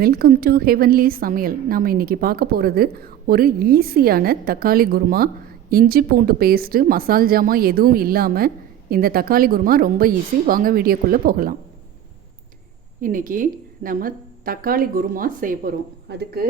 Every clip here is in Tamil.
வெல்கம் டு ஹெவன்லி சமையல். நாம் இன்றைக்கி பார்க்க போகிறது ஒரு ஈஸியான தக்காளி குருமா. இஞ்சி பூண்டு பேஸ்ட்டு, மசால் ஜாமான் எதுவும் இல்லாமல் இந்த தக்காளி குருமா ரொம்ப ஈஸி. வாங்க வீடியோக்குள்ளே போகலாம். இன்றைக்கி நம்ம தக்காளி குருமா செய்ய போகிறோம். அதுக்கு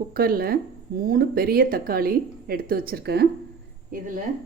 குக்கரில் 3 பெரிய தக்காளி எடுத்து வச்சுருக்கேன். இதில்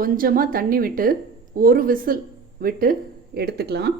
கொஞ்சமாக தண்ணி விட்டு ஒரு விசில் விட்டு எடுத்துக்கலாம்.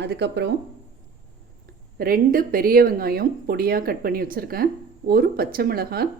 அதுக்கப்புறம் 2 பெரிய வெங்காயம் பொடியாக கட் பண்ணி வச்சுருக்கேன். ஒரு பச்சை மிளகாய்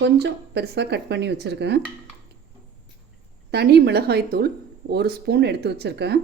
கொஞ்சம் பெருசாக கட் பண்ணி வச்சுருக்கேன். தனி மிளகாய்த்தூள் 1 ஸ்பூன் எடுத்து வச்சுருக்கேன்.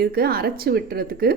இதுக்கு அரைச்சி விட்டுறதுக்கு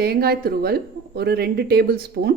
தேங்காய் துருவல் ஒரு 2 டேபிள் ஸ்பூன்,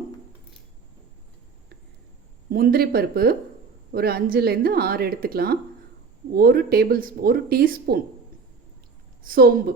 முந்திரி பருப்பு ஒரு 5லேருந்து 6 எடுத்துக்கலாம். ஒரு டீஸ்பூன் சோம்பு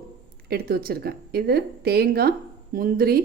எடுத்து வச்சுருக்கேன். இது தேங்காய், முந்திரி,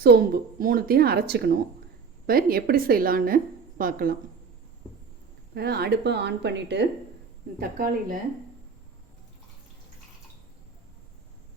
சோம்பு 3த்தையும் அரைச்சிக்கணும். இப்போ எப்படி செய்யலான்னு பார்க்கலாம். அடுப்பை ஆன் பண்ணிவிட்டு தக்காளியில்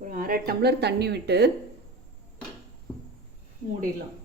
ஒரு 1/2 டம்ளர் தண்ணி விட்டு மூடிடலாம்.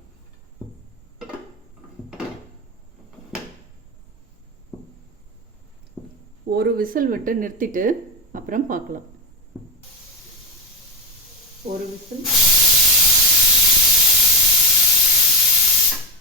ஒரு விசில் விட்டு நிறுத்திட்டு அப்புறம் பார்க்கலாம்.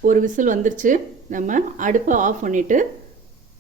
ஒரு விசில் வந்துருச்சு. நம்ம அடுப்பை ஆஃப் பண்ணிவிட்டு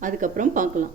அதுக்கப்புறம் பார்க்கலாம்.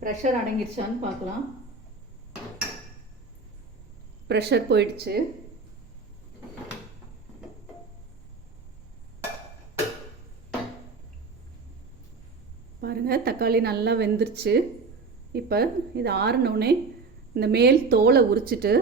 ப்ரெஷர் அடங்கிருச்சான்னு பார்க்கலாம். ப்ரெஷர் போயிடுச்சு. பாருங்கள், தக்காளி நல்லா வெந்துருச்சு. இப்போ இது ஆறினோடனே இந்த மேல் தோலை உரிச்சிட்டு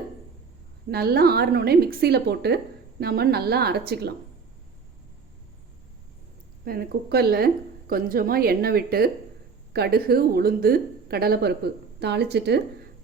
நல்லா ஆறினோடனே மிக்சியில் போட்டு நம்ம நல்லா அரைச்சிக்கலாம். இப்போ இந்த குக்கரில் கொஞ்சமாக எண்ணெய் விட்டு கடுகு, உளுந்து, கடலைப்பருப்பு தாளிச்சிட்டு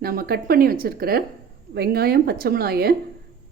நம்ம கட் பண்ணி வச்சுருக்கிற வெங்காயம், பச்சை மிளகாயை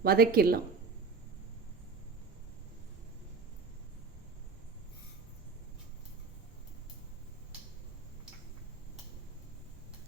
வதக்கிடலாம்.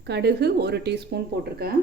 கடுகு 1 டீஸ்பூன் போட்டிருக்கேன்.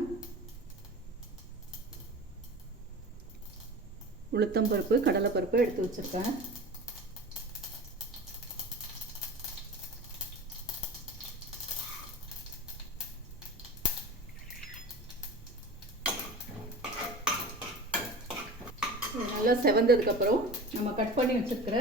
உளுத்தம்பருப்பு, கடலைப்பருப்பு எடுத்து வச்சுருக்கேன். நல்லா செவந்ததுக்கப்புறம் நம்ம கட் பண்ணி வச்சுருக்கிற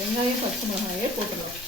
வெங்காயம், பச்சை மிளகாயை போட்டுடலாம்.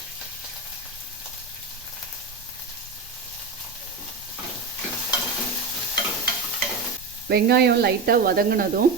வெங்காயம் லைட்டாக வதங்கினதும்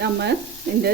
நம்ம இந்த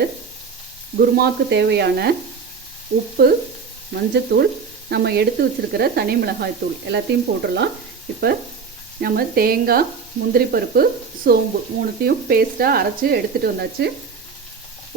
குருமாவுக்கு தேவையான உப்பு, மஞ்சத்தூள், நம்ம எடுத்து வச்சுருக்கிற தனி மிளகாய்த்தூள் எல்லாத்தையும் போட்டுடலாம். இப்போ நம்ம தேங்காய், முந்திரி பருப்பு, சோம்பு 3த்தையும் பேஸ்ட்டாக அரைச்சி எடுத்துகிட்டு வந்தாச்சு.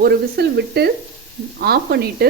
ஒரு விசில் விட்டு ஆஃப் பண்ணிவிட்டு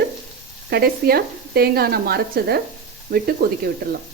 கடைசியாக தேங்காய் நம்ம அரைச்சதை விட்டு கொதிக்க விட்டுடலாம்.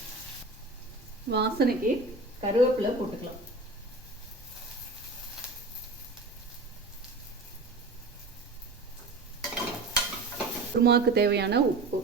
வாசனைக்கு கருவேப்பிலை போட்டுக்கலாம். குருமாவுக்கு தேவையான உப்பு,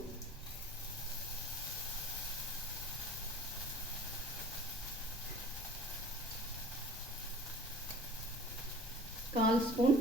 கால் ஸ்பூன்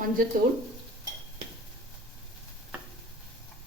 மஞ்சத்தூள்,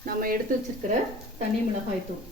நம்ம எடுத்து வச்சிருக்கிற தனி மிளகாய் தூள்,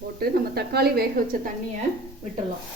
போட்டு நம்ம தக்காளி வேக வச்ச தண்ணியை விட்டுடலாம்.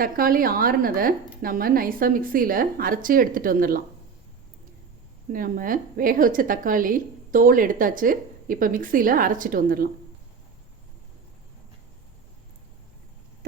தக்காளி ஆறுனதை நம்ம நைஸாக மிக்சியில் அரைச்சி எடுத்துகிட்டு வந்துடலாம். நம்ம வேக வச்ச தக்காளி தோல் எடுத்தாச்சு. இப்போ மிக்சியில் அரைச்சிட்டு வந்துடலாம்.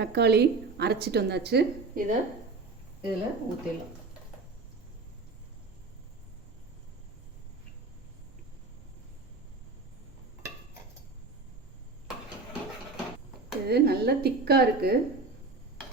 தக்காளி அரைச்சிட்டு வந்தாச்சு. இதில் ஊற்றிடலாம். இது நல்லா திக்காக இருக்குது.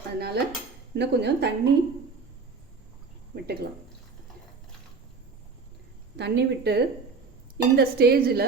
அதனால் இன்னும் கொஞ்சம் தண்ணி விட்டுக்கலாம். தண்ணி விட்டு இந்த ஸ்டேஜில்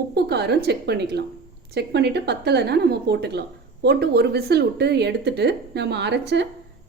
உப்பு காரம் செக் பண்ணிக்கலாம். செக் பண்ணிவிட்டு பத்தலைன்னா நம்ம போட்டுக்கலாம். போட்டு ஒரு விசில் விட்டு எடுத்துட்டு நம்ம அரைச்ச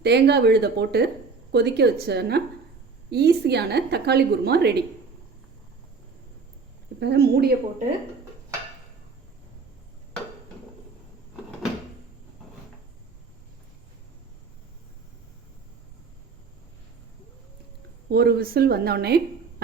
தேங்காய் விழுதை போட்டு கொதிக்க வச்சோன்னா ஈஸியான தக்காளி குருமா ரெடி. இப்போ மூடியை போட்டு ஒரு விசில் வந்தோடனே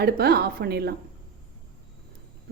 அடுப்பை ஆஃப் பண்ணிடலாம்.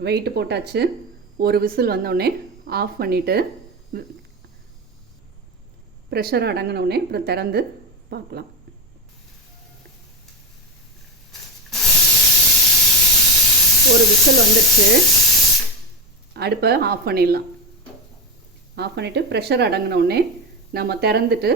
வெயிட்டு போட்டாச்சு. ஒரு விசில் வந்தோடனே ஆஃப் பண்ணிவிட்டு ப்ரெஷர் அடங்கினோடனே அப்புறம் திறந்து பார்க்கலாம். ஒரு விசில் வந்துடுச்சு. அடுப்பை ஆஃப் பண்ணிடலாம். ஆஃப் பண்ணிவிட்டு ப்ரெஷர் அடங்கினோடனே நம்ம திறந்துட்டு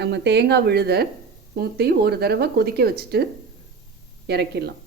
நம்ம தேங்காய் விழுதை ஊற்றி ஒரு தடவை கொதிக்க வச்சுட்டு இறக்கிடலாம்.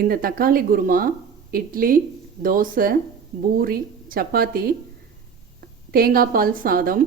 இந்த தக்காளி குருமா இட்லி, தோசை, பூரி, சப்பாத்தி, தேங்காய் பால் சாதம்,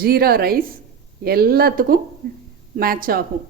ஜீரா ரைஸ் எல்லாத்துக்கும் மேட்ச் ஆகும்.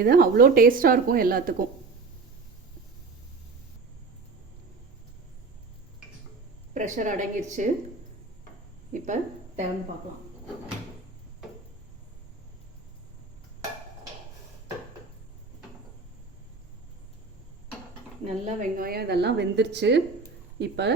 இது அவ்வளோ டேஸ்டாக இருக்கும் எல்லாத்துக்கும். ப்ரெஷர் அடங்கிடுச்சு. இப்போ திறந்து பார்க்கலாம். நல்லா வெங்காயம் இதெல்லாம் வெந்துருச்சு. இப்போ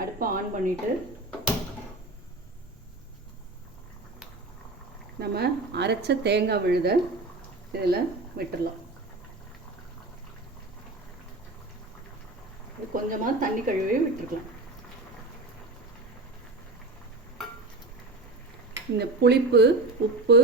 அடுப்பை ஆன் பண்ணிவிட்டு நம்ம அரைச்ச தேங்காய் விழுதை இதில் விட்டுடலாம். கொஞ்சமாக தண்ணி கழுவி விட்டுருக்கலாம். இந்த புளிப்பு, உப்பு,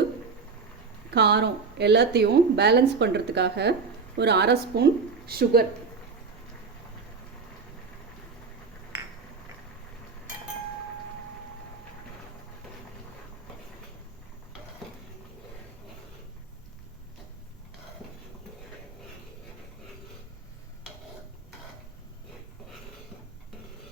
காரம் எல்லாத்தையும் பேலன்ஸ் பண்ணுறதுக்காக ஒரு அரை ஸ்பூன் சுகர்.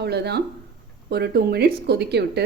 அவ்வளோதான். ஒரு 2 மினிட்ஸ் கொதிக்க விட்டு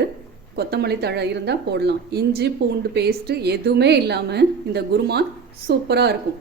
கொத்தமல்லி தழை இருந்தால் போடலாம். இஞ்சி பூண்டு பேஸ்ட்டு எதுவுமே இல்லாமல் இந்த குருமா சூப்பராக இருக்கும்.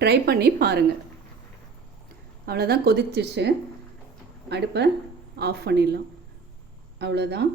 ட்ரை பண்ணி பாருங்கள். அவ்வளோதான், கொதிச்சிச்சு. அடுப்பை ஆஃப் பண்ணிடலாம். அவ்வளோதான்.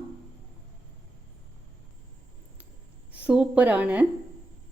சூப்பரான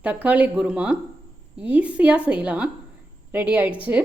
தக்காளி குருமா ஈஸியாக செய்யலாம். ரெடி ஆயிடுச்சு.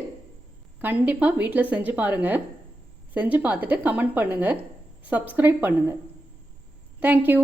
கண்டிப்பாக வீட்டில் செஞ்சு பாருங்கள். செஞ்சு பார்த்துட்டு கமெண்ட் பண்ணுங்கள், சப்ஸ்கிரைப் பண்ணுங்கள். தேங்க்யூ.